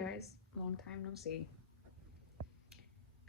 guys, long time no see.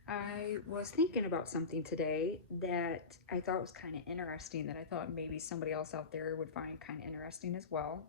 I was thinking about something today that I thought was kind of interesting, that I thought maybe somebody else out there would find kind of interesting as well.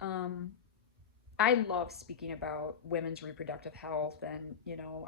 Um, I love speaking about women's reproductive health and,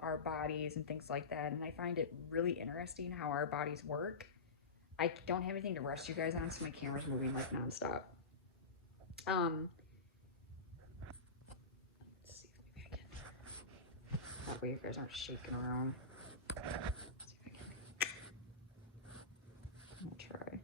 our bodies and things like that. And I find it really interesting how our bodies work. I don't have anything to rush you guys on, so my camera's moving like nonstop. Um, let's see if maybe I can. That way you guys aren't shaking around. Let's see if I can. I'm gonna try.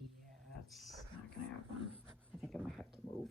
Yeah, it's not gonna happen. I think I might have to move.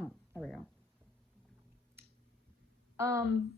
Oh, there we go. Um,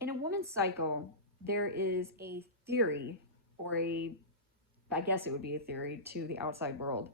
in a woman's cycle, there is a theory, or I guess it would be a theory to the outside world,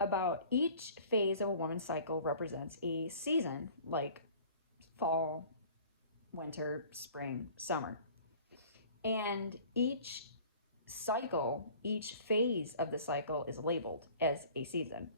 about each phase of a woman's cycle represents a season, like fall, winter, spring, summer. And each phase of the cycle is labeled as a season.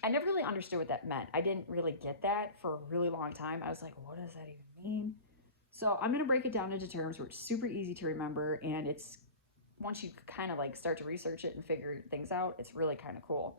I never really understood what that meant. I didn't really get that for a really long time. I was like, what does that even mean? So I'm going to break it down into terms where it's super easy to remember. And it's once you kind of like start to research it and figure things out, it's really kind of cool.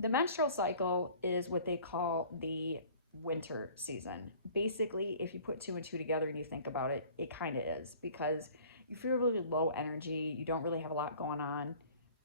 The menstrual cycle is what they call the winter season. Basically, if you put two and two together and you think about it, it kind of is, because you feel really low energy. You don't really have a lot going on.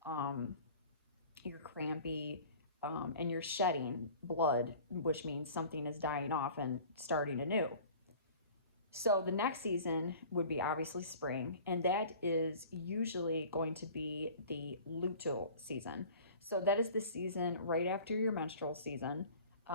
Um, you're crampy, and you're shedding blood, which means something is dying off and starting anew. So the next season would be obviously spring, and that is usually going to be the luteal season. So that is the season right after your menstrual season.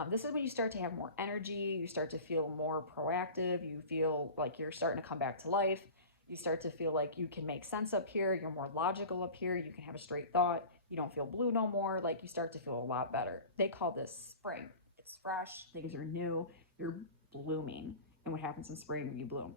This is when you start to have more energy, you start to feel more proactive, you feel like you're starting to come back to life, you start to feel like you can make sense up here, you're more logical up here, you can have a straight thought, you don't feel blue no more, like you start to feel a lot better. They call this spring. It's fresh, things are new, you're blooming. And what happens in spring, you bloom.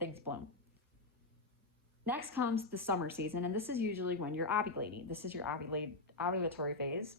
Things bloom. Next comes the summer season, and this is usually when you're ovulating. This is your ovulatory phase.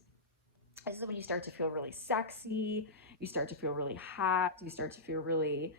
This is when you start to feel really sexy, you start to feel really hot, you start to feel really,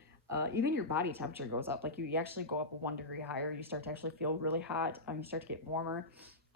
even your body temperature goes up. Like you actually go up 1 degree higher, you start to actually feel really hot, you start to get warmer.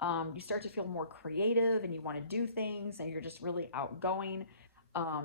You start to feel more creative and you want to do things and you're just really outgoing.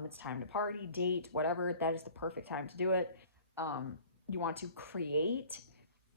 It's time to party, date, whatever. That is the perfect time to do it. Um, you want to create,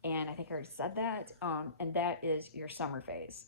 and I think I already said that. And that is your summer phase.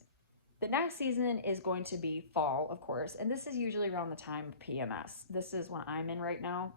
The next season is going to be fall, of course, and this is usually around the time of PMS. This is what I'm in right now,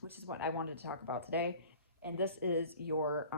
which is what I wanted to talk about today. And this is your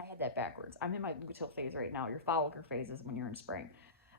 I had that backwards. I'm in my luteal phase right now. Your follicle phase is when you're in spring.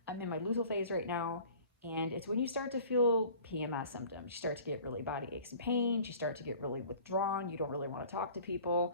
I'm in my luteal phase right now, and it's when you start to feel PMS symptoms. You start to get really body aches and pains. You start to get really withdrawn. You don't really want to talk to people.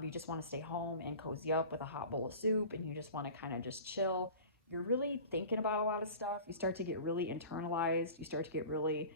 You just want to stay home and cozy up with a hot bowl of soup, and you just want to kind of just chill. You're really thinking about a lot of stuff. You start to get really internalized. You start to get really,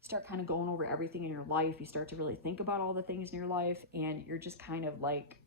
start kind of going over everything in your life. You start to really think about all the things in your life, and you're just kind of like,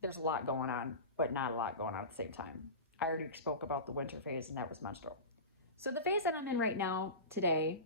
there's a lot going on, but not a lot going on at the same time. I already spoke about the winter phase, and that was menstrual. So the phase that I'm in right now today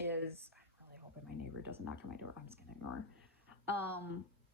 is, I'm really hoping my neighbor doesn't knock on my door. I'm just gonna ignore.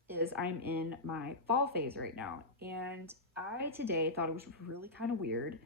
Is I'm in my fall phase right now, and I today thought it was really kind of weird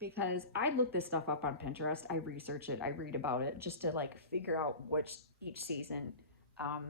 because I look this stuff up on Pinterest. I research it, I read about it just to like figure out which each season um,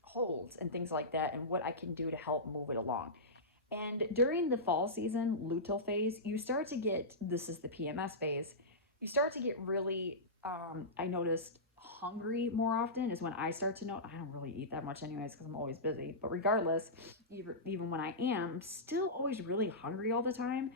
holds and things like that, and what I can do to help move it along. And during the fall season, luteal phase, you start to get, this is the PMS phase, you start to get really, I noticed hungry more often is when I start to know. I don't really eat that much anyways because I'm always busy. But regardless, even when I am, I'm still always really hungry all the time.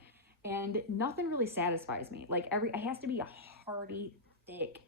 And nothing really satisfies me. Like it has to be a hearty, thick,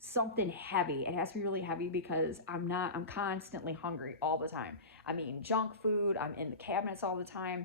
something heavy. It has to be really heavy because I'm constantly hungry all the time. I'm eating junk food. I'm in the cabinets all the time.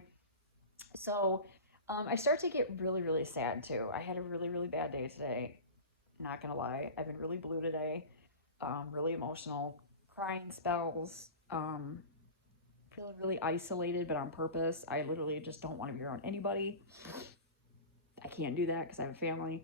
So I start to get really, really sad too. I had a really, really bad day today. Not gonna lie. I've been really blue today, really emotional, crying spells, feeling really isolated, but on purpose. I literally just don't want to be around anybody. I can't do that because I have a family.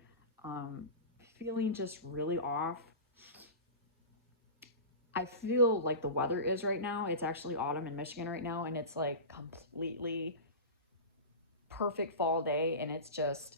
Feeling just really off. I feel like the weather is right now. It's actually autumn in Michigan right now, and it's like completely perfect fall day, and it's just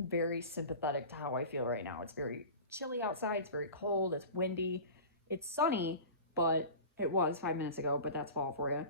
very sympathetic to how I feel right now. It's very chilly outside, it's very cold, it's windy, it's sunny, but it was 5 minutes ago, but that's fall for you.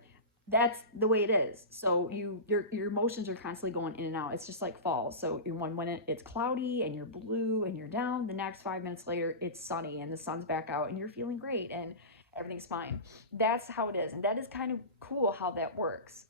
That's the way it is. So your emotions are constantly going in and out. It's just like fall. So in one minute it's cloudy and you're blue and you're down. The next 5 minutes later it's sunny and the sun's back out and you're feeling great and everything's fine. That's how it is, and that is kind of cool how that works.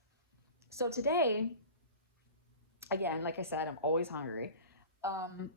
So today, again, like I said, I'm always hungry.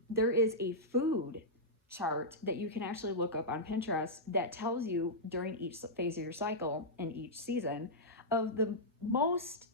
There is a food chart that you can actually look up on Pinterest that tells you during each phase of your cycle and each season of the most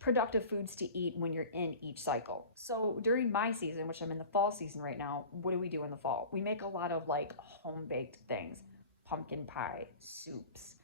productive foods to eat when you're in each cycle. So during my season, which I'm in the fall season right now, what do we do in the fall? We make a lot of like home baked things, pumpkin pie, soups.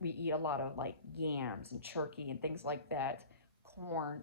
We eat a lot of like yams and turkey and things like that, corn,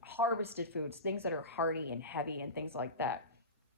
harvested foods, things that are hearty and heavy and things like that.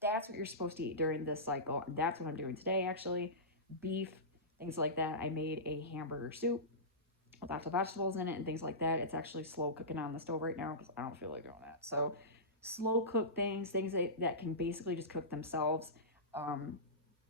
That's what you're supposed to eat during this cycle. And that's what I'm doing today, actually. Beef, things like that. I made a hamburger soup with lots of vegetables in it and things like that. It's actually slow cooking on the stove right now because I don't feel like doing that. So slow cook things that can basically just cook themselves.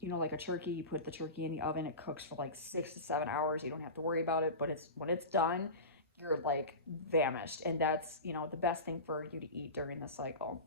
Like a turkey, you put the turkey in the oven, it cooks for like 6 to 7 hours. You don't have to worry about it, but when it's done, you're like famished, and that's the best thing for you to eat during the cycle.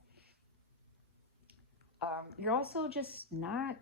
You're also just not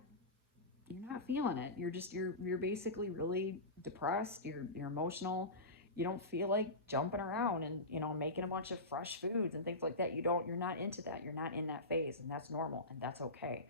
feeling it. You're basically really depressed. You're emotional. You don't feel like jumping around and making a bunch of fresh foods and things like that. You're not into that. You're not in that phase, and that's normal and that's okay.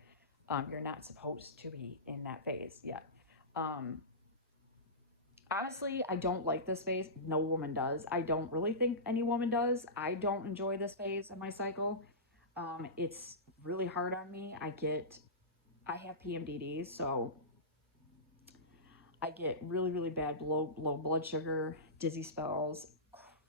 You're not supposed to be in that phase yet. Um, Honestly, I don't like this phase. No woman does. I don't really think any woman does. I don't enjoy this phase of my cycle. It's really hard on me. I have PMDD, so I get really, really bad low blood sugar, dizzy spells,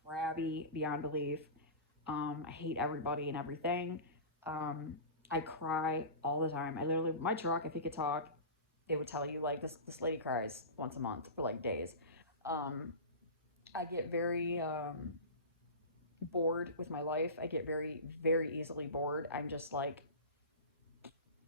crabby beyond belief. I hate everybody and everything. Um, I cry all the time. I literally, my truck, if you could talk, they would tell you like this lady cries once a month for like days. Um, I get very bored with my life. I get very, very easily bored. I'm just like,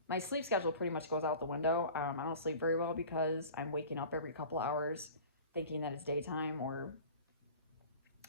my sleep schedule pretty much goes out the window. I don't sleep very well because I'm waking up every couple hours thinking that it's daytime, or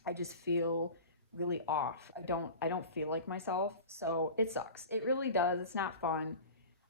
I just feel really off. I don't feel like myself. So it sucks. It really does. It's not fun.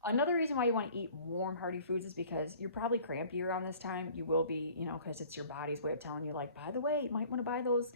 Another reason why you want to eat warm, hearty foods is because you're probably crampy around this time. You will be, because it's your body's way of telling you, like, by the way, you might want to buy those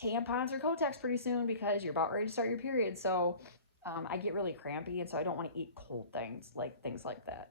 tampons or Kotex pretty soon because you're about ready to start your period. So I get really crampy, and so I don't want to eat cold things like that.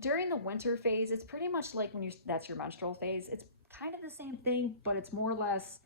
During the winter phase, it's pretty much like that's your menstrual phase. It's kind of the same thing, but it's more or less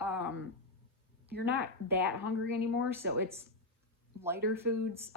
um, you're not that hungry anymore, so it's lighter foods,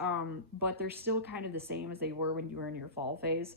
but they're still kind of the same as they were when you were in your fall phase.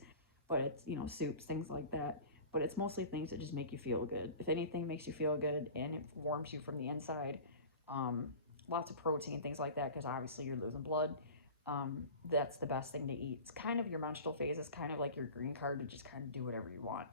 But it's soups, things like that. But it's mostly things that just make you feel good. If anything makes you feel good and it warms you from the inside, um, lots of protein, things like that, because obviously you're losing blood. That's the best thing to eat. It's kind of your menstrual phase. It's kind of like your green card to just kind of do whatever you want.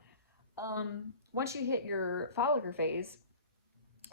Once you hit your follicle phase,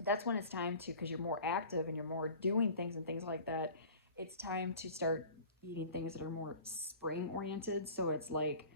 that's when it's time to, because you're more active and you're more doing things and things like that, it's time to start eating things that are more spring oriented. So it's like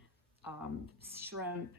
shrimp,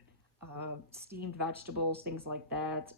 steamed vegetables, things like that,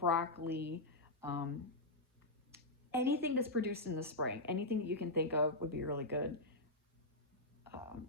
broccoli, um, anything that's produced in the spring, anything that you can think of would be really good. Um,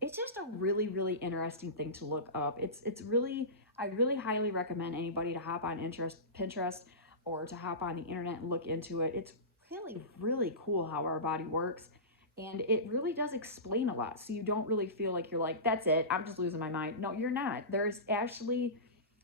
it's just a really, really interesting thing to look up. I really highly recommend anybody to hop on Pinterest or to hop on the internet and look into it. It's really, really cool how our body works. And it really does explain a lot. So you don't really feel like you're like, that's it, I'm just losing my mind. No, you're not. There's actually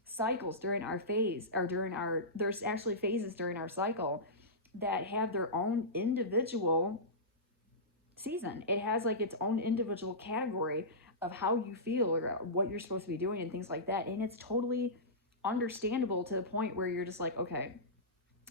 cycles during our phase, or there's actually phases during our cycle that have their own individual season. It has like its own individual category of how you feel or what you're supposed to be doing and things like that. And it's totally understandable to the point where you're just like, okay,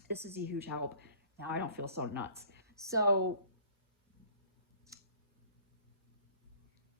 this is a huge help. Now I don't feel so nuts. So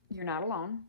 you're not alone.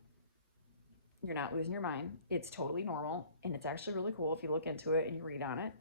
You're not losing your mind. It's totally normal. And it's actually really cool if you look into it and you read on it.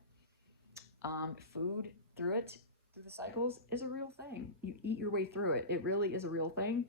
Food through the cycles, is a real thing. You eat your way through it. It really is a real thing.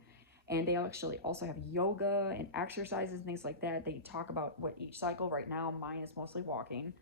And they actually also have yoga and exercises and things like that. They talk about what each cycle. Right now, mine is mostly walking.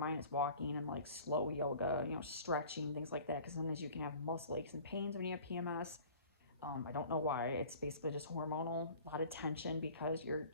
Mine is walking and like slow yoga, stretching, things like that. Because sometimes you can have muscle aches and pains when you have PMS. I don't know why. It's basically just hormonal, a lot of tension because you're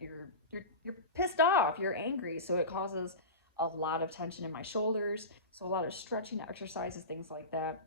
pissed off, you're angry, so it causes a lot of tension in my shoulders. So a lot of stretching exercises, things like that.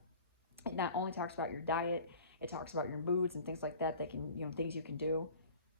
It not only talks about your diet, it talks about your moods and things like that. That can, things you can do.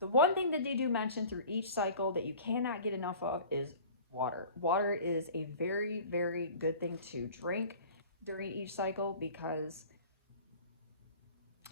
The one thing that they do mention through each cycle that you cannot get enough of is water. Water is a very, very good thing to drink during each cycle because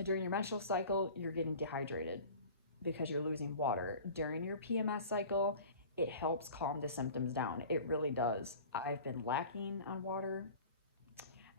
during your menstrual cycle, you're getting dehydrated because you're losing water. During your PMS cycle, it helps calm the symptoms down. It really does. I've been lacking on water.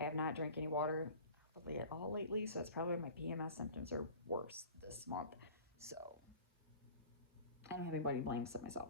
I have not drank any water hardly at all lately, so that's probably why my PMS symptoms are worse this month. So I don't have anybody to blame except myself.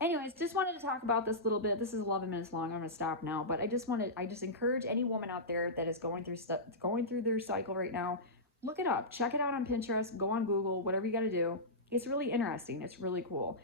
Anyways, just wanted to talk about this a little bit. This is 11 minutes long. I'm going to stop now, but I just encourage any woman out there that is going through their cycle right now, look it up, check it out on Pinterest, go on Google, whatever you got to do. It's really interesting. It's really cool.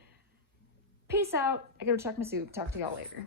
Peace out. I got to check my soup. Talk to y'all later.